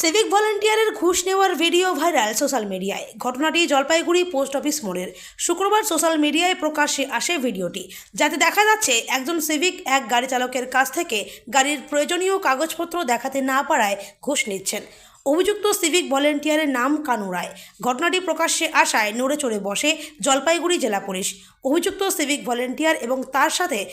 Civic ভলান্টিয়ারের ঘুষ নেওয়ার video viral social মিডিয়ায়। ঘটনাটি জলপাইগুড়ি পোস্ট অফিস মোড়ের। শুক্রবার সোশ্যাল মিডিয়ায় প্রকাশ্যে আসে ভিডিওটি, যাতে দেখা যাচ্ছে একজন সিভিক এক গাড়ি চালকের কাছ থেকে গাড়ির প্রয়োজনীয় কাগজপত্র দেখাতে না পারায় ঘুষ নিচ্ছেন। অভিযুক্ত সিভিক ভলান্টিয়ারের নাম কানু রায়। ঘটনাটি প্রকাশ্যে আসায় নড়ে চড়ে বসে জলপাইগুড়ি জেলা পুলিশ। অভিযুক্ত সিভিক ভলান্টিয়ার এবং তার সাথে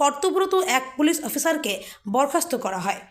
কর্তব্যরত এক পুলিশ অফিসারকে বরখাস্ত করা হয়।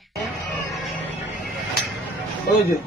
ওই যে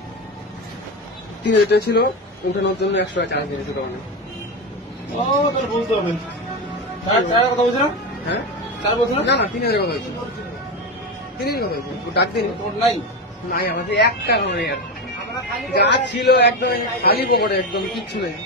3000 ছিল, উঠানোর জন্য 100 টাকা চার্জ দিয়েছে দোকানে। ও তোর বলতে হবে। চার কথা বলছিলাম। হ্যাঁ, চার বলছিলাম। না 3000 কথা হয়েছিল। 3000 কথা হয়েছিল। তো ডাক দিন। তোর নাই। নাই, আমাদের 1 টাকা নেই আর। যা ছিল একদম খালি পকেটে, একদম কিচ্ছু নেই।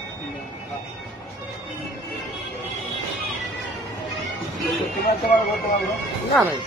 সত্যি বলতে পারবো বলতে পারবো। না নাই।